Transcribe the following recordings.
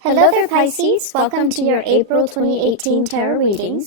Hello there, Pisces. Welcome to your April 2018 tarot reading.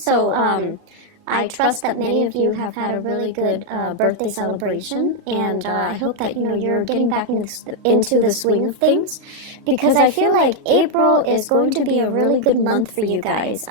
I trust that many of you have had a really good birthday celebration, and I hope that you're getting back into the swing of things, because I feel like April is going to be a really good month for you guys.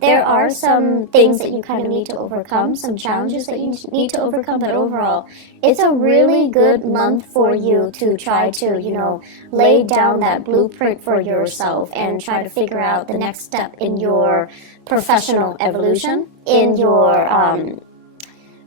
There are some things that you kind of need to overcome, some challenges that you need to overcome, but overall, it's a really good month for you to try to, lay down that blueprint for yourself and try to figure out the next step in your professional evolution, in your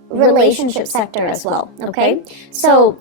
relationship sector as well, okay? So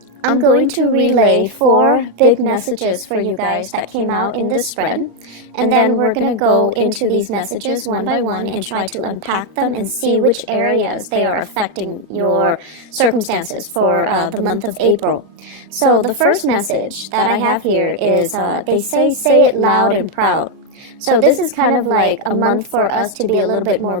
I'm going to relay 4 big messages for you guys that came out in this spread, and then we're going to go into these messages one by one and try to unpack them and see which areas they are affecting your circumstances for the month of April. So the first message that I have here is, they say it loud and proud. So this is kind of like a month for us to be a little bit more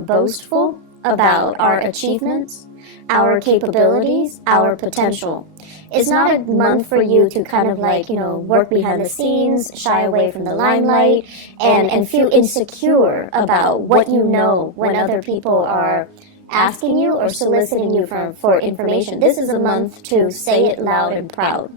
boastful about our achievements, our capabilities, our potential. It's not a month for you to kind of like, work behind the scenes, shy away from the limelight, and feel insecure about what you know when other people are asking you or soliciting you for information. This is a month to say it loud and proud.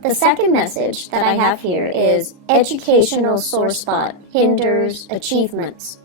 The second message that I have here is educational sore spot hinders achievements.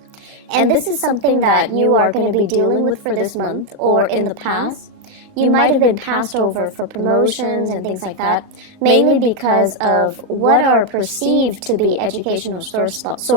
And this is something that you are going to be dealing with for this month, or in the past. You might have been passed over for promotions and things like that, mainly because of what are perceived to be educational sore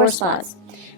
spots.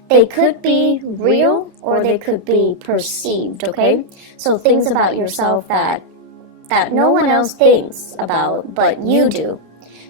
They could be real or they could be perceived, okay? So things about yourself that no one else thinks about, but you do.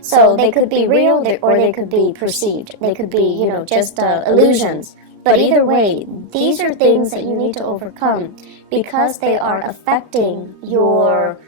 So they could be real or they could be perceived. They could be, just illusions. But either way, these are things that you need to overcome because they are affecting your,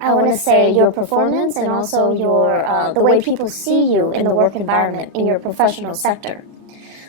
your performance, and also your the way people see you in the work environment, in your professional sector.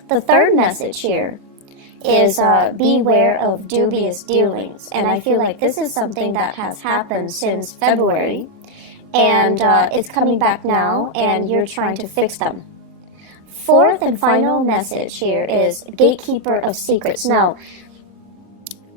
The third message here is beware of dubious dealings. And I feel like this is something that has happened since February, and it's coming back now, and you're trying to fix them. Fourth and final message here is gatekeeper of secrets. Now,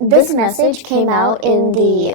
this message came out in the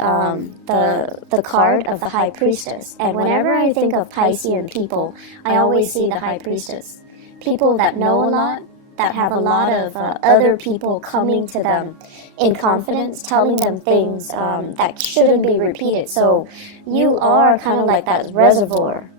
card of the High Priestess, and whenever I think of Piscean people, I always see the High Priestess. People that know a lot, that have a lot of other people coming to them in confidence, telling them things that shouldn't be repeated. So you are kind of like that reservoir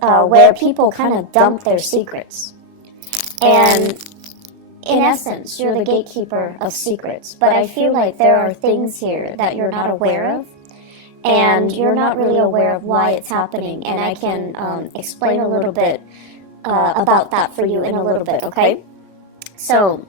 where people kind of dump their secrets. And in essence, you're the gatekeeper of secrets. But I feel like there are things here that you're not aware of, and you're not really aware of why it's happening. And I can explain a little bit about that for you in a little bit, okay? So,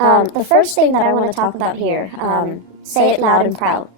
the first thing that I want to talk about here, say it loud and proud.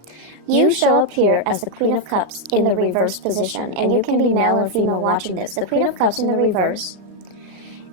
You show up here as the Queen of Cups in the reverse position, and you can be male or female watching this. The Queen of Cups in the reverse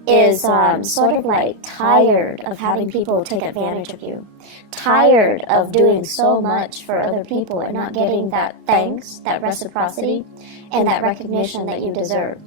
is sort of like tired of having people take advantage of you, tired of doing so much for other people and not getting that thanks, that reciprocity, and that recognition that you deserve.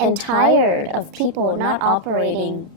And tired of people not operating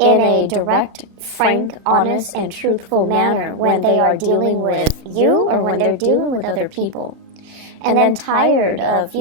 in a direct, frank, honest, and truthful manner when they are dealing with you or when they're dealing with other people. And then tired of,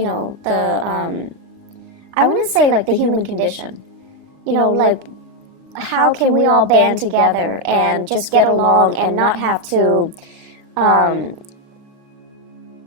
I want to say like the human condition. Like, how can we all band together and just get along and not have to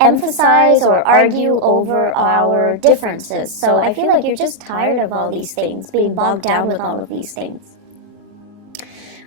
emphasize or argue over our differences? So I feel like you're just tired of all these things, being bogged down with all of these things.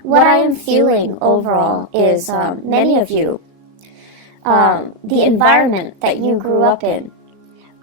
What I am feeling overall is many of you, the environment that you grew up in,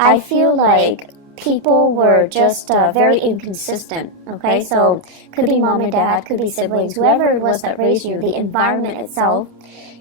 I feel like people were just very inconsistent, okay? So could be mom and dad, could be siblings, whoever it was that raised you, the environment itself,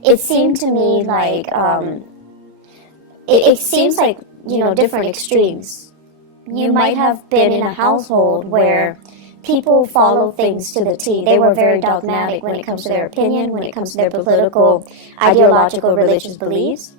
it seemed to me like, it seems like, different extremes. You might have been in a household where people follow things to the T. They were very dogmatic when it comes to their opinion, when it comes to their political, ideological, religious beliefs.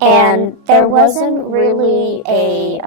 And there wasn't really a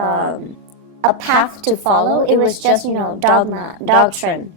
a path to follow. It was just, dogma, doctrine.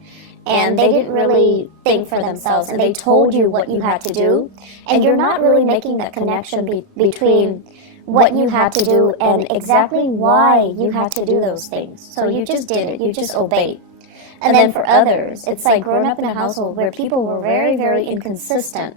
And they didn't really think for themselves, and they told you what you had to do. And you're not really making that connection between what you had to do and exactly why you had to do those things. So you just did it. You just obeyed. And then for others, it's like growing up in a household where people were very, very inconsistent.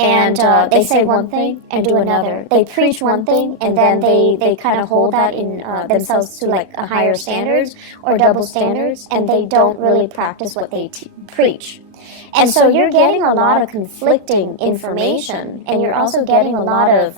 And they say one thing and do another. They preach one thing and then they kind of hold that in themselves to like a higher standards or double standards, and they don't really practice what they preach. And so you're getting a lot of conflicting information, and you're also getting a lot of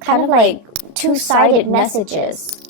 kind of like two-sided messages.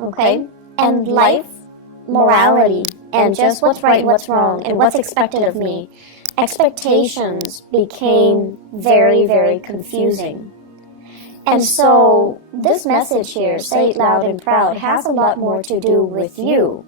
Okay? And life, morality, and just what's right and what's wrong, and what's expected of me. Expectations became very, very confusing. And so this message here, Say It Loud and Proud, has a lot more to do with you,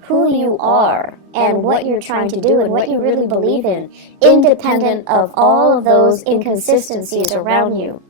who you are, and what you're trying to do and what you really believe in, independent of all of those inconsistencies around you.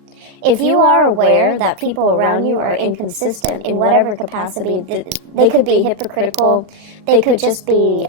If you are aware that people around you are inconsistent in whatever capacity, they could be hypocritical, they could just be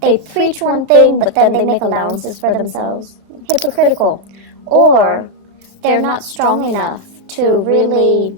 they preach one thing, but then they make allowances for themselves. Hypocritical. Or they're not strong enough to really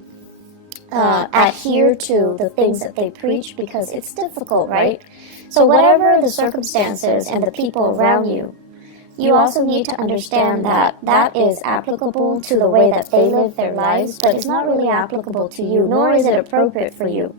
adhere to the things that they preach because it's difficult, right? So whatever the circumstances and the people around you, you also need to understand that that is applicable to the way that they live their lives, but it's not really applicable to you, nor is it appropriate for you.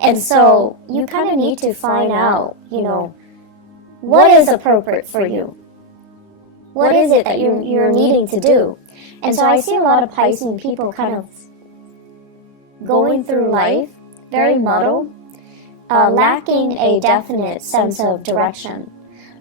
And so you kind of need to find out, what is appropriate for you? What is it that you're needing to do? And so I see a lot of Piscean people kind of going through life very muddled, lacking a definite sense of direction,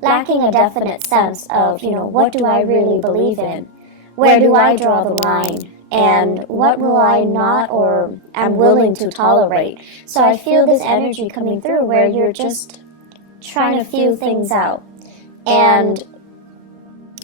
lacking a definite sense of, what do I really believe in? Where do I draw the line? And what will I not or am willing to tolerate? So I feel this energy coming through where you're just trying to feel things out. And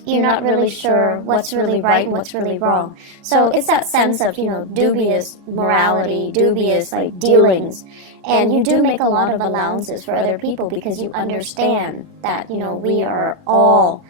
you're not really sure what's really right and what's really wrong. So it's that sense of, dubious morality, dubious like dealings. And you do make a lot of allowances for other people because you understand that, we are all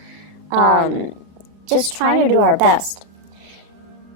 just trying to do our best.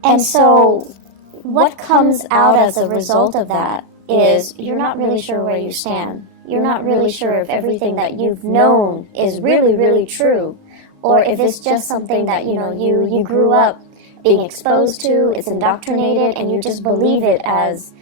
And so what comes out as a result of that is you're not really sure where you stand. You're not really sure if everything that you've known is really, really true, or if it's just something that, you grew up being exposed to, it's indoctrinated, and you just believe it as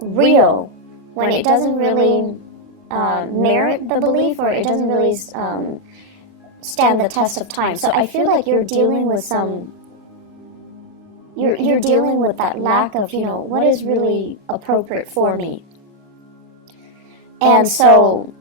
real when it doesn't really merit the belief, or it doesn't really stand the test of time. So I feel like you're dealing with you're dealing with that lack of, what is really appropriate for me. And so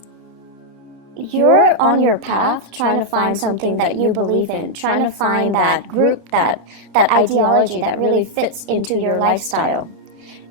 you're on your path trying to find something that you believe in, trying to find that group, that ideology that really fits into your lifestyle.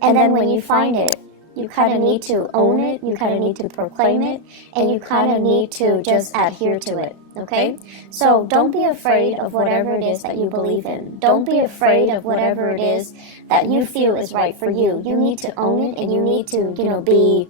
And then when you find it, you kind of need to own it, you kind of need to proclaim it, and you kind of need to just adhere to it, okay? So don't be afraid of whatever it is that you believe in. Don't be afraid of whatever it is that you feel is right for you. You need to own it, and you need to, be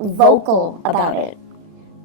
vocal about it.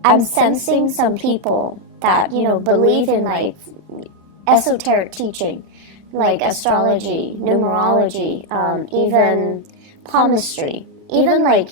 I'm sensing some people that, believe in like esoteric teaching, like astrology, numerology, even palmistry, even like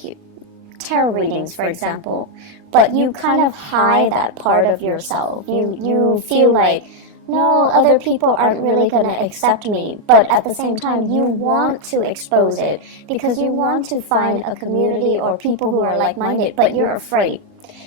tarot readings, for example, but you kind of hide that part of yourself. You feel like, no, other people aren't really going to accept me, but at the same time, you want to expose it because you want to find a community or people who are like-minded, but you're afraid.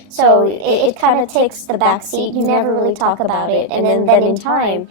So it kind of takes the back seat. You never really talk about it, and then in time,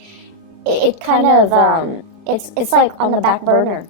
it kind of, it's like on the back burner.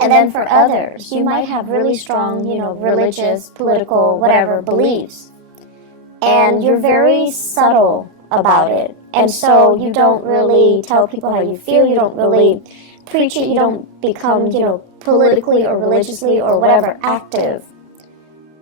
And then for others, you might have really strong, religious, political, whatever beliefs. And you're very subtle about it. And so you don't really tell people how you feel. You don't really preach it. You don't become, politically or religiously or whatever active.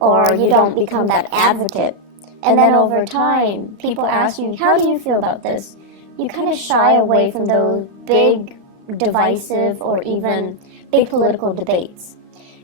Or you don't become that advocate. And then over time, people ask you, how do you feel about this? You kind of shy away from those big, divisive, or even big political debates.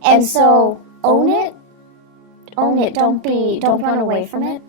And so own it, don't run away from it.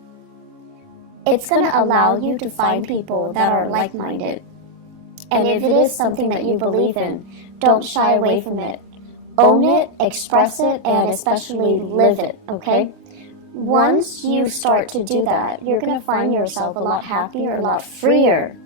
It's going to allow you to find people that are like-minded. And if it is something that you believe in, don't shy away from it. Own it, express it, and especially live it, okay? Once you start to do that, you're going to find yourself a lot happier, a lot freer.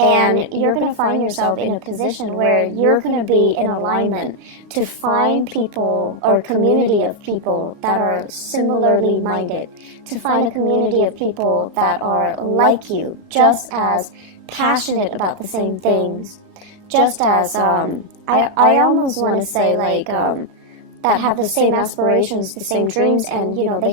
And you're going to find yourself in a position where you're going to be in alignment to find people or community of people that are similarly minded, to find a community of people that are like you, just as passionate about the same things, just as, I almost want to say, like, that have the same aspirations, the same dreams, and, you know, they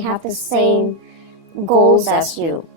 have the same goals as you.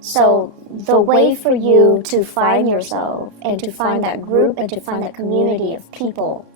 So the way for you to find yourself and to find that group and to find that community of people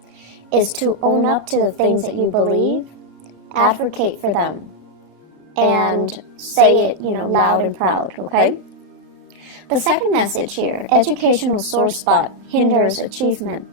is to own up to the things that you believe, advocate for them, and say it, you know, loud and proud, okay? The second message here, educational sore spot hinders achievement.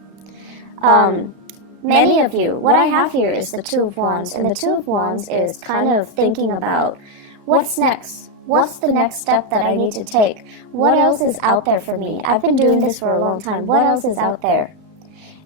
Many of you, what I have here is the Two of Wands, and the Two of Wands is kind of thinking about what's next. What's the next step that I need to take? What else is out there for me? I've been doing this for a long time. What else is out there?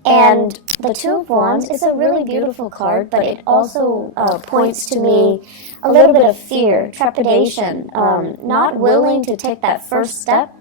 And the Two of Wands is a really beautiful card, but it also points to me a little bit of fear, trepidation, not willing to take that first step,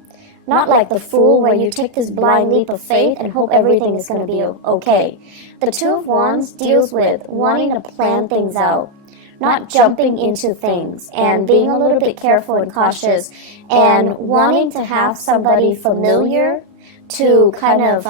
not like the Fool where you take this blind leap of faith and hope everything is going to be okay. The Two of Wands deals with wanting to plan things out, not jumping into things and being a little bit careful and cautious and wanting to have somebody familiar to kind of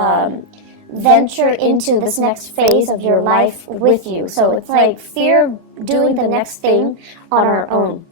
venture into this next phase of your life with you. So it's like fear of doing the next thing on our own.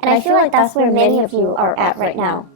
And I feel like that's where many of you are at right now.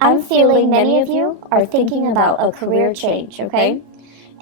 I'm feeling many of you are thinking about a career change, okay?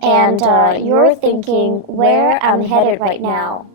And you're thinking where I'm headed right now.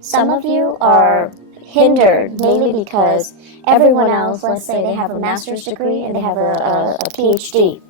Some of you are hindered mainly because everyone else, let's say they have a master's degree and they have a PhD,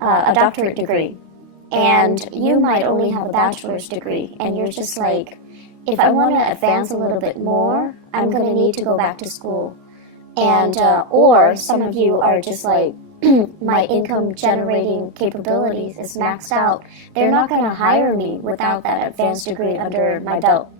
a doctorate degree, and you might only have a bachelor's degree, and you're just like, if I want to advance a little bit more, I'm going to need to go back to school. And or some of you are just like, my income generating capabilities is maxed out. They're not going to hire me without that advanced degree under my belt.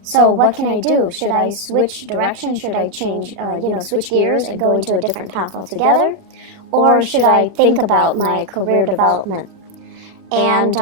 So what can I do? Should I switch direction? Should I change, switch gears and go into a different path altogether? Or should I think about my career development? And,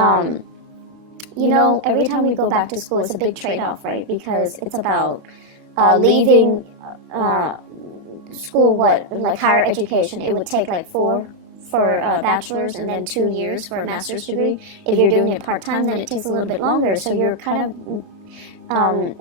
every time we go back to school, it's a big trade-off, right? Because it's about leaving school, like higher education. It would take like 4 for a bachelor's and then 2 years for a master's degree. If you're doing it part-time, then it takes a little bit longer. So you're kind of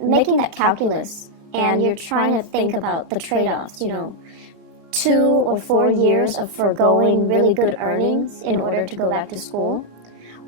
making that calculus, and you're trying to think about the trade-offs, 2 or 4 years of foregoing really good earnings in order to go back to school,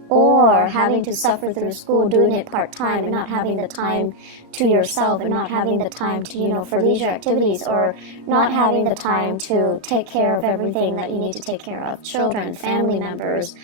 or having to suffer through school doing it part-time and not having the time to yourself and not having the time to, for leisure activities, or not having the time to take care of everything that you need to take care of, children, family members,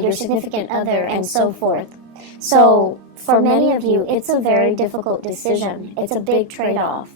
your significant other, and so forth. So for many of you, it's a very difficult decision. It's a big trade-off.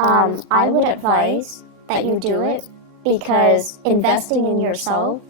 I would advise that you do it because investing in yourself,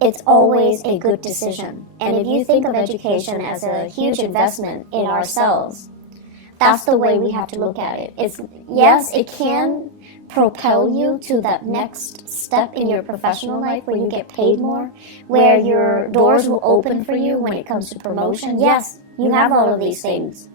it's always a good decision. And if you think of education as a huge investment in ourselves, that's the way we have to look at it. Yes, it can propel you to that next step in your professional life where you get paid more, where your doors will open for you when it comes to promotion. Yes, you have all of these things.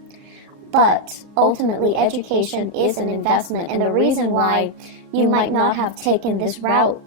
But ultimately, education is an investment. And the reason why you might not have taken this route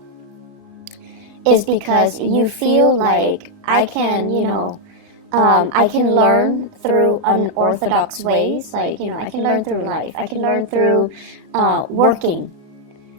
is because you feel like I can learn through unorthodox ways. Like, I can learn through life. I can learn through working.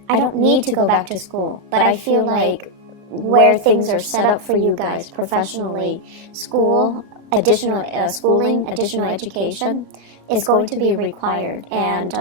I don't need to go back to school. But I feel like where things are set up for you guys professionally, school, additional schooling, additional education is going to be required. And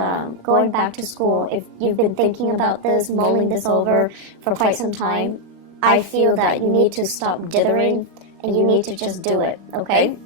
going back to school, if you've been thinking about this, mulling this over for quite some time, I feel that you need to stop dithering and you need to just do it, okay?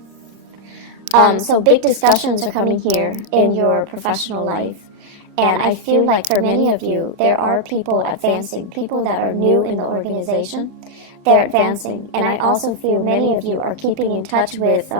So big discussions are coming here in your professional life. And I feel like for many of you, there are people advancing, people that are new in the organization. They're advancing. And I also feel many of you are keeping in touch with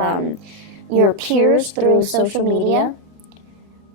your peers through social media.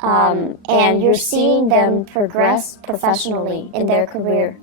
And you're seeing them progress professionally in their career.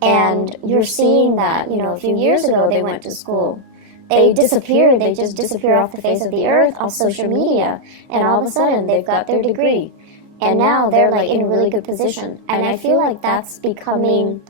And you're seeing that, a few years ago they went to school. They disappeared. They just disappear off the face of the earth, off social media. And all of a sudden, they've got their degree. And now they're like in a really good position. And I feel like that's becoming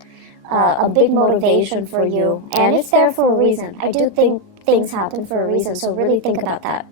a big motivation for you. And it's there for a reason. I do think things happen for a reason. So really think about that.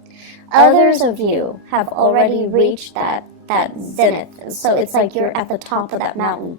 Others of you have already reached that zenith. So it's like you're at the top of that mountain.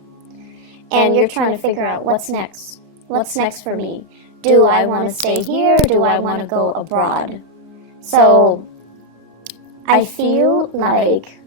And you're trying to figure out what's next. What's next for me? Do I want to stay here? Do I want to go abroad? So I feel like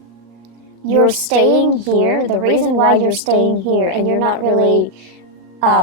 you're staying here. The reason why you're staying here and you're not really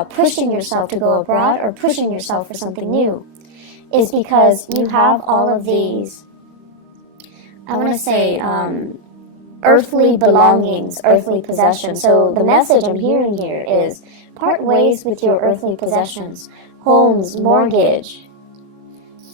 pushing yourself to go abroad or pushing yourself for something new is because you have all of these, I want to say, earthly belongings, earthly possessions. So the message I'm hearing here is part ways with your earthly possessions. Homes, mortgage,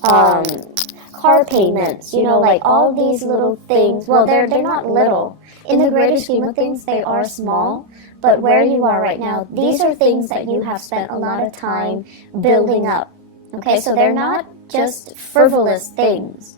car payments, like all these little things. Well, they're not little. In the greater scheme of things, they are small. But where you are right now, these are things that you have spent a lot of time building up. Okay, so they're not just frivolous things.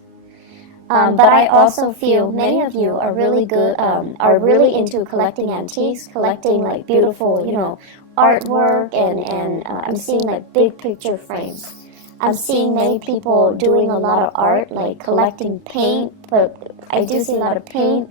But I also feel many of you are really good, are really into collecting antiques, collecting like beautiful, artwork, and I'm seeing like big picture frames. I'm seeing many people doing a lot of art, like collecting paint, but I do see a lot of paint,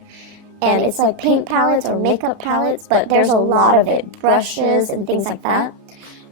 and it's like paint palettes or makeup palettes, but there's a lot of it, brushes and things like that.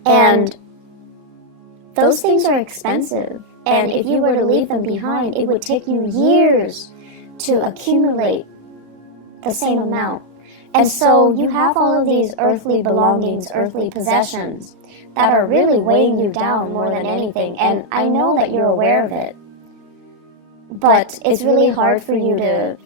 And those things are expensive. And if you were to leave them behind, it would take you years to accumulate the same amount. And so you have all of these earthly belongings, earthly possessions that are really weighing you down more than anything. And I know that you're aware of it. But it's really hard for you to,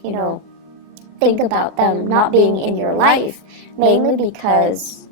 think about them not being in your life, mainly because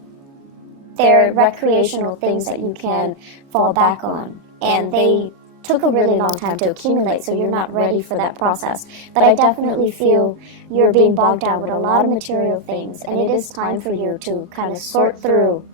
they're recreational things that you can fall back on. And they took a really long time to accumulate, so you're not ready for that process. But I definitely feel you're being bogged down with a lot of material things, and it is time for you to kind of sort through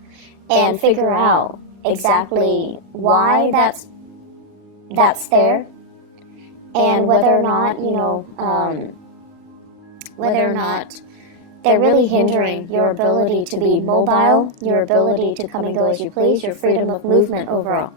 and figure out exactly why that's there, and whether or not, whether or not they're really hindering your ability to be mobile, your ability to come and go as you please, your freedom of movement overall.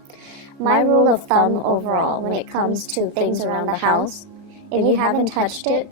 My rule of thumb overall when it comes to things around the house, if you haven't touched it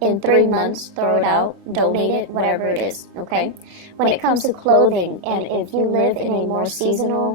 in 3 months, throw it out, donate it, whatever it is, okay? When it comes to clothing, and if you live in a more seasonal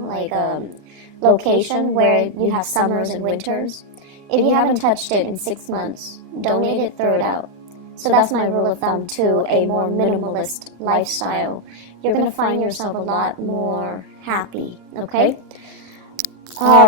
location where you have summers and winters, if you haven't touched it in 6 months, donate it, throw it out. So that's my rule of thumb to a more minimalist lifestyle. You're going to find yourself a lot more happy, okay?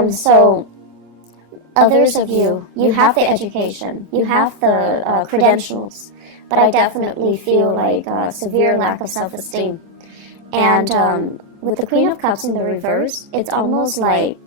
So others of you, you have the education, you have the credentials, but I definitely feel like a severe lack of self-esteem. And with the Queen of Cups in the reverse, it's almost like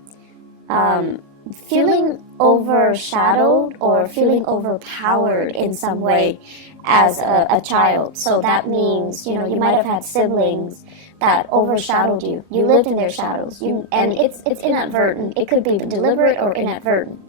feeling overshadowed or feeling overpowered in some way as a child. So that means, you might have had siblings that overshadowed you. You lived in their shadows. And it's inadvertent. It could be deliberate or inadvertent.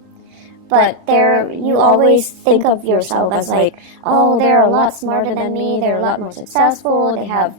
But you always think of yourself as like, oh, they're a lot smarter than me. They're a lot more successful. They have,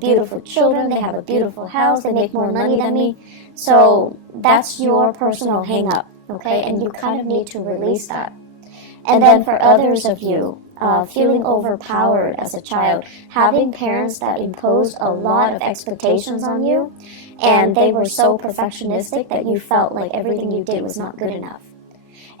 beautiful children. They have a beautiful house. They make more money than me. So that's your personal hang-up, okay? And you kind of need to release that. And then for others of you, feeling overpowered as a child, having parents that imposed a lot of expectations on you, and they were so perfectionistic that you felt like everything you did was not good enough.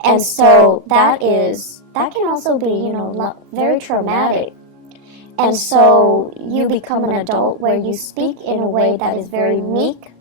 And so that can also be, very traumatic. And so you become an adult where you speak in a way that is very meek,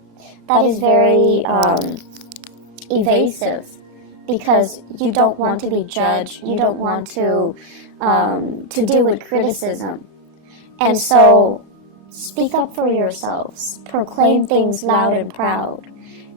that is very evasive because you don't want to be judged. You don't want to deal with criticism. And so speak up for yourselves. Proclaim things loud and proud.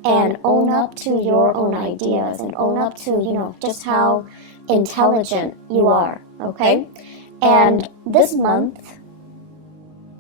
And own up to your own ideas and own up to, you know, just how intelligent you are, okay? And this month,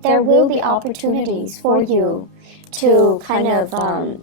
there will be opportunities for you to kind of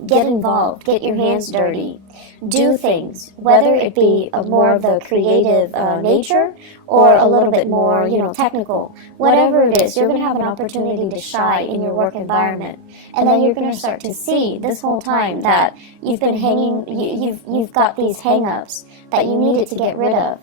get involved, get your hands dirty, do things, whether it be more of the creative nature or a little bit more, you know, technical. Whatever it is, you're going to have an opportunity to shine in your work environment. And then you're going to start to see this whole time that you've been hanging, you've got these hang-ups that you needed to get rid of.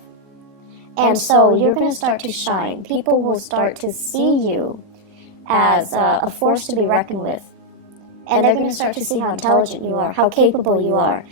And so you're going to start to shine. People will start to see you as a force to be reckoned with. And they're going to start to see how intelligent you are, how capable you are.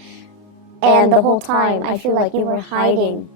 And the whole time, I feel like you were hiding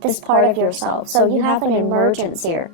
this part of yourself. So you have an emergence here.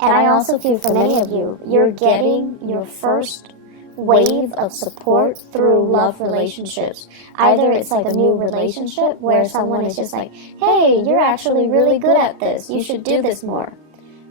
And I also feel for many of you, you're getting your first wave of support through love relationships. Either it's like a new relationship where someone is just like, hey, you're actually really good at this. You should do this more.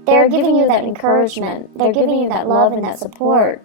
They're giving you that encouragement. They're giving you that love and that support.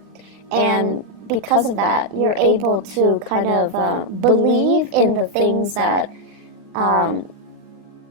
And because of that, you're able to kind of believe in the things that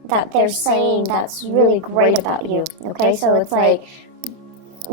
that they're saying that's really great about you. Okay, so it's like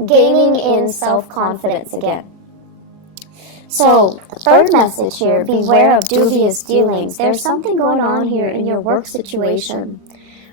gaining in self-confidence again. So, third message here, beware of dubious dealings. There's something going on here in your work situation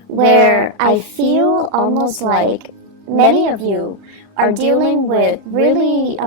where I feel almost like many of you are dealing with really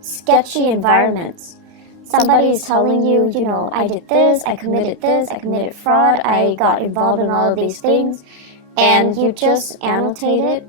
sketchy environments. Somebody is telling you, you know, I did this, I committed fraud, I got involved in all of these things, and you just annotate it,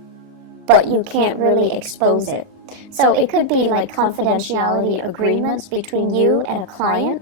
but you can't really expose it. So it could be like confidentiality agreements between you and a client.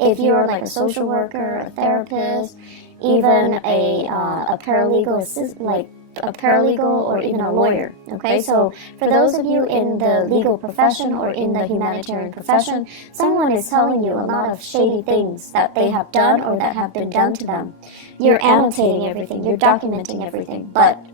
If you're like a social worker, a therapist, even a paralegal assistant, like a paralegal or even a lawyer, okay? So for those of you in the legal profession or in the humanitarian profession, someone is telling you a lot of shady things that they have done or that have been done to them. You're annotating everything, you're documenting everything, but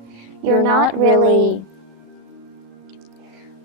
you're not really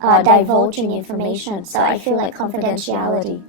divulging information. So I feel like confidentiality.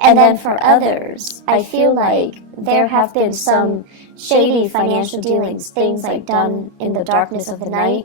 And then for others, I feel like there have been some shady financial dealings, things like done in the darkness of the night,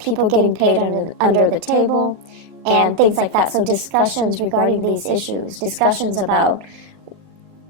people getting paid under the table, and things like that. So discussions regarding these issues, discussions about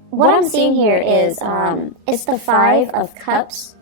what I'm seeing here is it's the Five of Cups,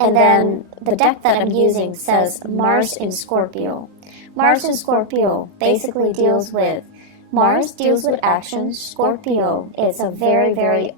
and then the deck that I'm using says Mars in Scorpio. Mars in Scorpio basically deals with Mars deals with action. Scorpio is a very, very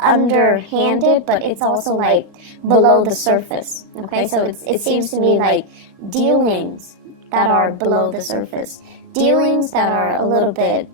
underhanded, but it's also like below the surface. Okay, so it seems to me like dealings that are below the surface, dealings that are a little bit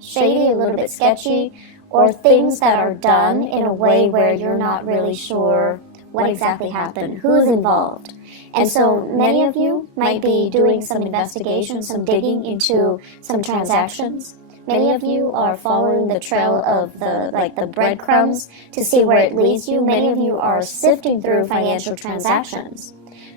shady, a little bit sketchy, or things that are done in a way where you're not really sure what exactly happened, who's involved. And so many of you might be doing some investigation, some digging into some transactions. Many of you are following the trail of the breadcrumbs to see where it leads you. Many of you are sifting through financial transactions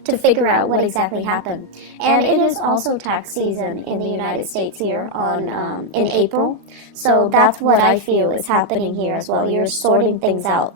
to figure out what exactly happened. And it is also tax season in the United States here in April. So that's what I feel is happening here as well. You're sorting things out.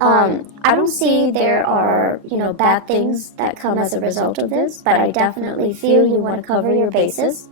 I don't see there are, bad things that come as a result of this, but I definitely feel you want to cover your bases.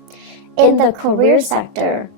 In the career sector,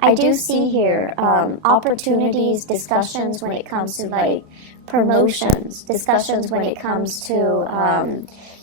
I do see here opportunities, discussions when it comes to like promotions, discussions when it comes to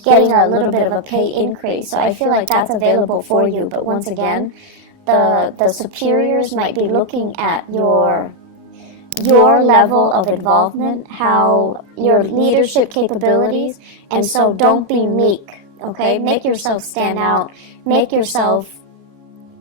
getting a little bit of a pay increase. So I feel like that's available for you. But once again, the superiors might be looking at your level of involvement, how your leadership capabilities, and so don't be meek, okay? Make yourself stand out, make yourself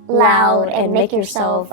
loud, and make yourself,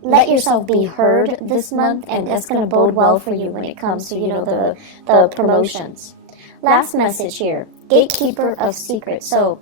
let yourself be heard this month, and that's going to bode well for you when it comes to, the promotions. Last message here, gatekeeper of secrets. So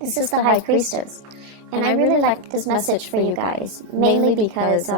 this is the High Priestess. And I really like this message for you guys, mainly because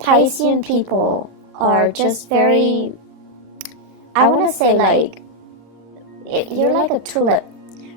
Piscean people are just very, I want to say like, you're like a tulip.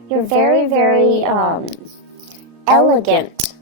You're very, very elegant,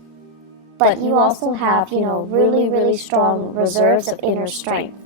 but you also have, you know, really, really strong reserves of inner strength.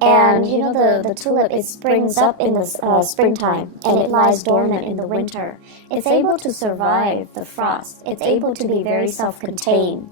And, you know, the tulip, it springs up in the springtime, and it lies dormant in the winter. It's able to survive the frost. It's able to be very self-contained.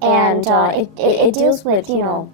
And it deals with, you know,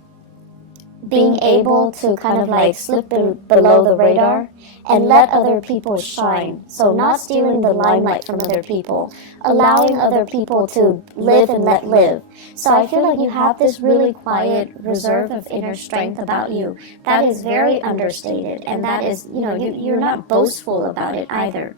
being able to kind of like slip below the radar and let other people shine. So not stealing the limelight from other people, allowing other people to live and let live. So I feel like you have this really quiet reserve of inner strength about you that is very understated, and that is, you know, you're not boastful about it either.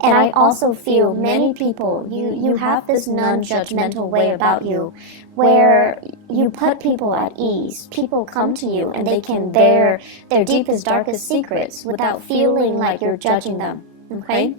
And I also feel many people, you have this non-judgmental way about you where you put people at ease. People come to you and they can bear their deepest, darkest secrets without feeling like you're judging them, okay?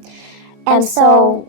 And so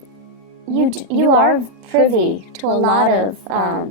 you are privy to a lot of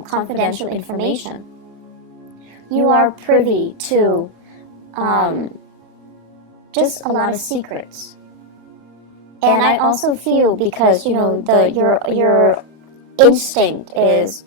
confidential information. You are privy to just a lot of secrets. And I also feel, because, you know, your instinct is,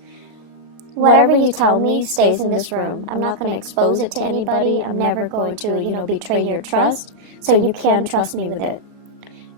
whatever you tell me stays in this room. I'm not going to expose it to anybody. I'm never going to, you know, betray your trust. So you can trust me with it.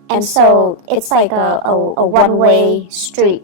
And so it's like a one-way street.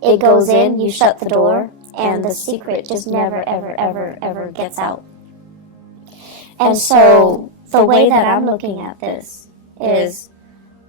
It goes in, you shut the door, and the secret just never, ever, ever, ever gets out. And so the way that I'm looking at this is,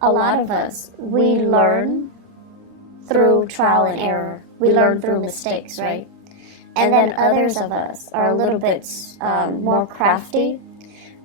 a lot of us, we learn through trial and error. We learn through mistakes, right? And then others of us are a little bit more crafty.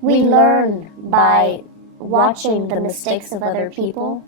We learn by watching the mistakes of other people,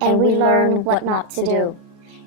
and we learn what not to do.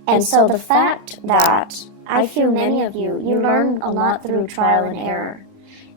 And so the fact that I feel many of you, you learn a lot through trial and error.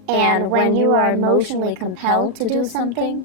And when you are emotionally compelled to do something,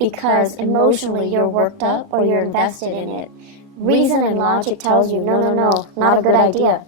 because emotionally you're worked up or you're invested in it, reason and logic tells you, no, not a good idea.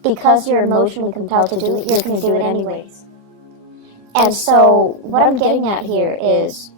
Because you're emotionally compelled to do it, you're going to do it anyways. And so what I'm getting at here is,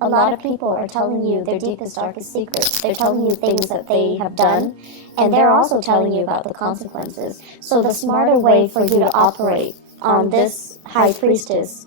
a lot of people are telling you their deepest, darkest secrets. They're telling you things that they have done, and they're also telling you about the consequences. So the smarter way for you to operate on this high priestess,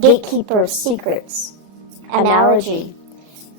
gatekeeper of secrets analogy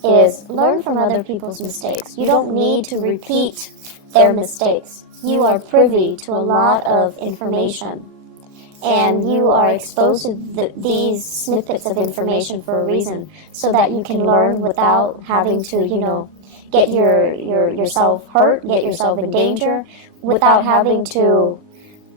is, learn from other people's mistakes. You don't need to repeat their mistakes. You are privy to a lot of information, and you are exposed to these snippets of information for a reason, so that you can learn without having to, you know, get yourself hurt, get yourself in danger, without having to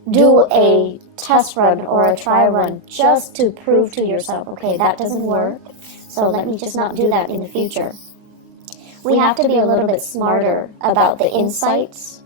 do a test run or a trial run just to prove to yourself, okay, that doesn't work, so let me just not do that in the future. We have to be a little bit smarter about the insights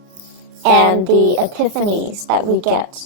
and the epiphanies that we get.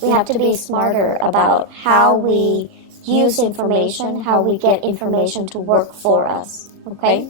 We have to be smarter about how we use information, how we get information to work for us, okay?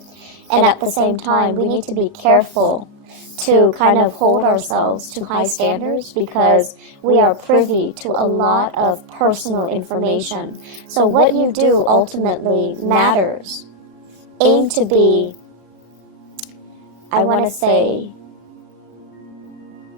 And at the same time, we need to be careful to kind of hold ourselves to high standards, because we are privy to a lot of personal information. So what you do ultimately matters. Aim to be,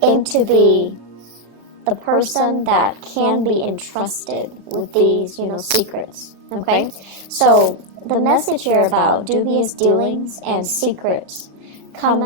aim to be the person that can be entrusted with these, you know, secrets, okay? So the message here about dubious dealings and secrets come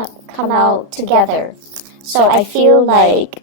out together. So I feel like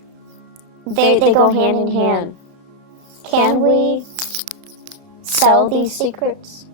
they go hand in hand. Can we sell these secrets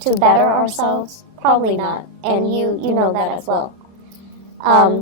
to better ourselves? Probably not, and you know that as well.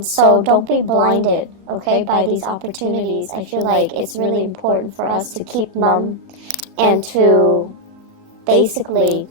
So don't be blinded, okay, by these opportunities. I feel like it's really important for us to keep mum and to basically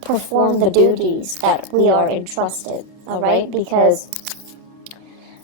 perform the duties that we are entrusted, all right? Because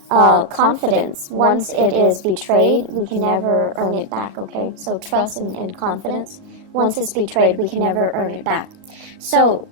confidence, once it is betrayed, we can never earn it back, okay? So trust and confidence, once it's betrayed, we can never earn it back. So,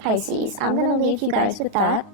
Pisces, I'm going to leave you guys with that.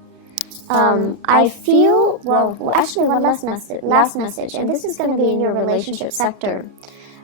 I feel, well, actually one last message, and this is going to be in your relationship sector.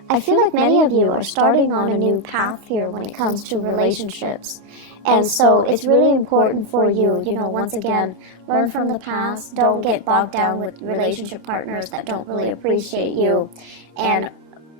I feel like many of you are starting on a new path here when it comes to relationships. And so it's really important for you, once again, learn from the past. Don't get bogged down with relationship partners that don't really appreciate you. And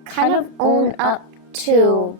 kind of own up to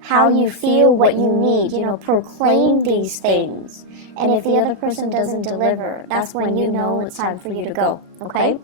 how you feel, what you need, proclaim these things. And if the other person doesn't deliver, that's when you know it's time for you to go, okay?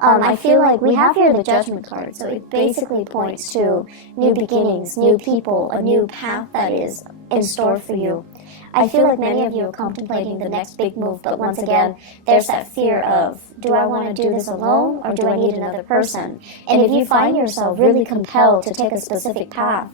I feel like we have here the Judgment card, so it basically points to new beginnings, new people, a new path that is in store for you. I feel like many of you are contemplating the next big move, but once again, there's that fear of, do I want to do this alone, or do I need another person? And if you find yourself really compelled to take a specific path,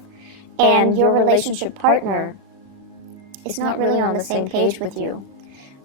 and your relationship partner is not really on the same page with you,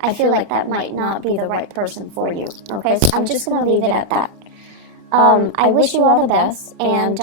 I feel like that might not be the right person for you. Okay, so I'm just going to leave it at that. I wish you all the best, and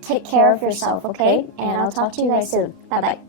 take care of yourself, okay? And I'll talk to you guys soon. Bye-bye.